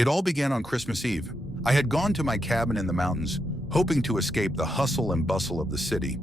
It all began on Christmas Eve. I had gone to my cabin in the mountains, hoping to escape the hustle and bustle of the city.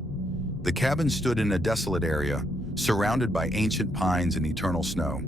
The cabin stood in a desolate area, surrounded by ancient pines and eternal snow.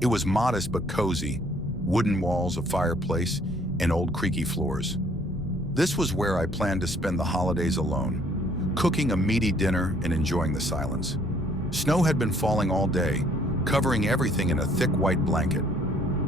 It was modest but cozy, wooden walls, a fireplace, and old creaky floors. This was where I planned to spend the holidays alone, cooking a meaty dinner and enjoying the silence. Snow had been falling all day, covering everything in a thick white blanket.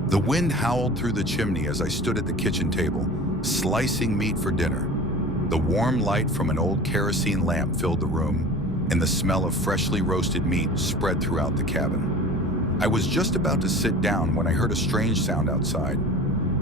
The wind howled through the chimney as I stood at the kitchen table, slicing meat for dinner. The warm light from an old kerosene lamp filled the room, and the smell of freshly roasted meat spread throughout the cabin. I was just about to sit down when I heard a strange sound outside.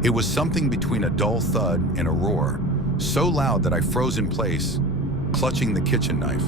It was something between a dull thud and a roar, so loud that I froze in place, clutching the kitchen knife.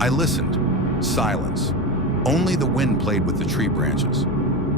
I listened. Silence. Only the wind played with the tree branches.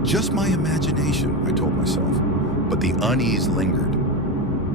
Just my imagination, I told myself, but the unease lingered.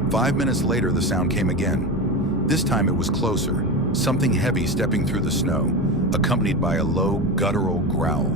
5 minutes later, the sound came again. This time it was closer, something heavy stepping through the snow, accompanied by a low, guttural growl.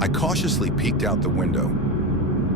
I cautiously peeked out the window.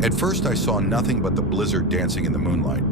At first I saw nothing but the blizzard dancing in the moonlight,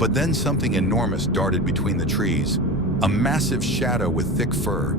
but then something enormous darted between the trees, a massive shadow with thick fur.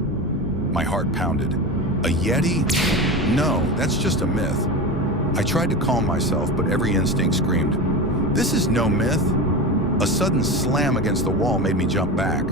My heart pounded. A Yeti? No, that's just a myth. I tried to calm myself, but every instinct screamed, "This is no myth." A sudden slam against the wall made me jump back.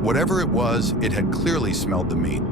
Whatever it was, it had clearly smelled the meat.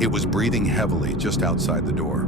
It was breathing heavily just outside the door.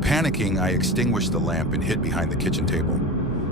Panicking, I extinguished the lamp and hid behind the kitchen table.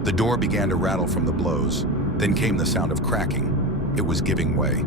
The door began to rattle from the blows. Then came the sound of cracking. It was giving way.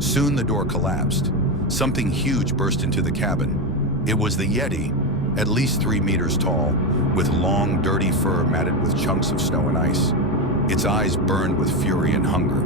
Soon the door collapsed. Something huge burst into the cabin. It was the Yeti, at least 3 meters tall, with long, dirty fur matted with chunks of snow and ice. Its eyes burned with fury and hunger.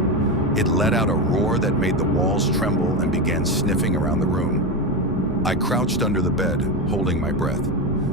It let out a roar that made the walls tremble and began sniffing around the room. I crouched under the bed, holding my breath.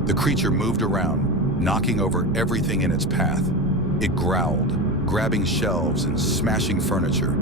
The creature moved around, knocking over everything in its path. It growled, grabbing shelves and smashing furniture.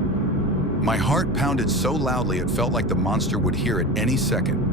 My heart pounded so loudly it felt like the monster would hear it any second.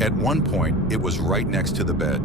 At one point, it was right next to the bed.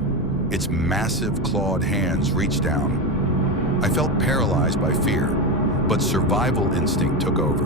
Its massive clawed hands reached down. I felt paralyzed by fear, but survival instinct took over.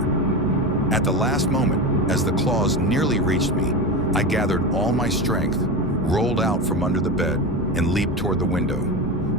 At the last moment, as the claws nearly reached me, I gathered all my strength, rolled out from under the bed, and leaped toward the window.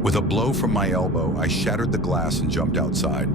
With a blow from my elbow, I shattered the glass and jumped outside.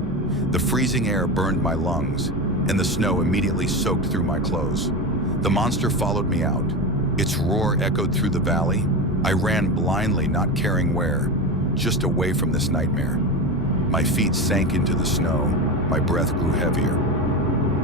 The freezing air burned my lungs, and the snow immediately soaked through my clothes. The monster followed me out. Its roar echoed through the valley. I ran blindly, not caring where, just away from this nightmare. My feet sank into the snow. My breath grew heavier.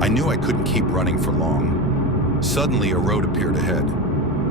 I knew I couldn't keep running for long. Suddenly, a road appeared ahead.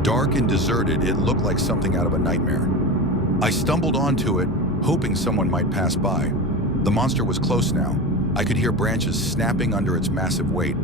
Dark and deserted, it looked like something out of a nightmare. I stumbled onto it, hoping someone might pass by. The monster was close now. I could hear branches snapping under its massive weight.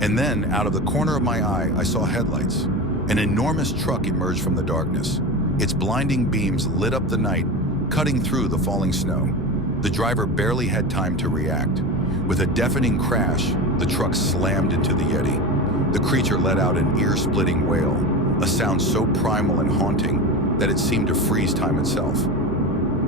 And then, out of the corner of my eye, I saw headlights. An enormous truck emerged from the darkness. Its blinding beams lit up the night, cutting through the falling snow. The driver barely had time to react. With a deafening crash, the truck slammed into the Yeti. The creature let out an ear-splitting wail, a sound so primal and haunting that it seemed to freeze time itself.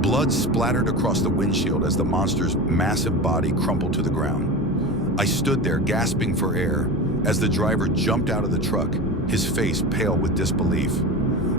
Blood splattered across the windshield as the monster's massive body crumpled to the ground. I stood there gasping for air as the driver jumped out of the truck, his face pale with disbelief.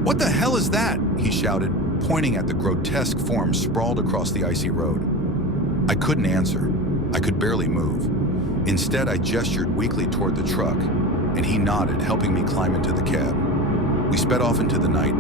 "What the hell is that?" he shouted, pointing at the grotesque form sprawled across the icy road. I couldn't answer. I could barely move. Instead, I gestured weakly toward the truck, and he nodded, helping me climb into the cab. We sped off into the night,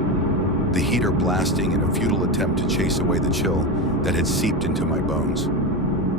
the heater blasting in a futile attempt to chase away the chill that had seeped into my bones.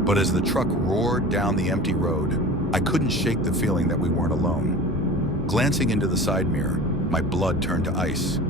But as the truck roared down the empty road, I couldn't shake the feeling that we weren't alone. Glancing into the side mirror, my blood turned to ice.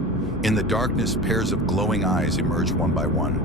In the darkness, pairs of glowing eyes emerged one by one.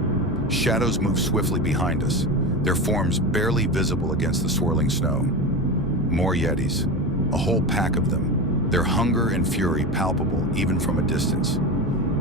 Shadows moved swiftly behind us, their forms barely visible against the swirling snow. More Yetis, a whole pack of them, their hunger and fury palpable even from a distance.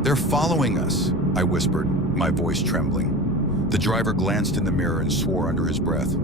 "They're following us," I whispered, my voice trembling. The driver glanced in the mirror and swore under his breath.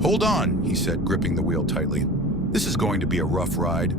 "Hold on," he said, gripping the wheel tightly. "This is going to be a rough ride."